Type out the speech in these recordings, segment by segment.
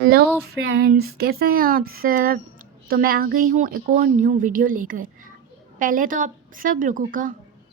Hello friends, कैसे हैं आप सब। तो मैं आ गई हूँ एक और न्यू वीडियो लेकर। पहले तो आप सब लोगों का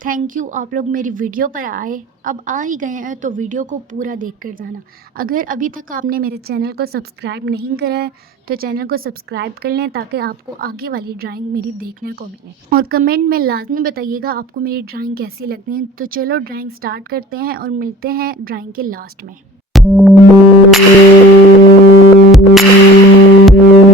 थैंक यू, आप लोग मेरी वीडियो पर आए। अब आ ही गए हैं तो वीडियो को पूरा देख कर जाना। अगर अभी तक आपने मेरे चैनल को सब्सक्राइब नहीं करा है तो चैनल को सब्सक्राइब कर लें ताकि आपको आगे वाली ड्राइंग मेरी देखने को मिले। और कमेंट में लाजमी बताइएगा आपको मेरी ड्राइंग कैसी लगती है। तो चलो ड्राइंग स्टार्ट करते हैं और मिलते हैं ड्राइंग के लास्ट में।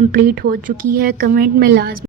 कंप्लीट हो चुकी है, कमेंट में लाजमी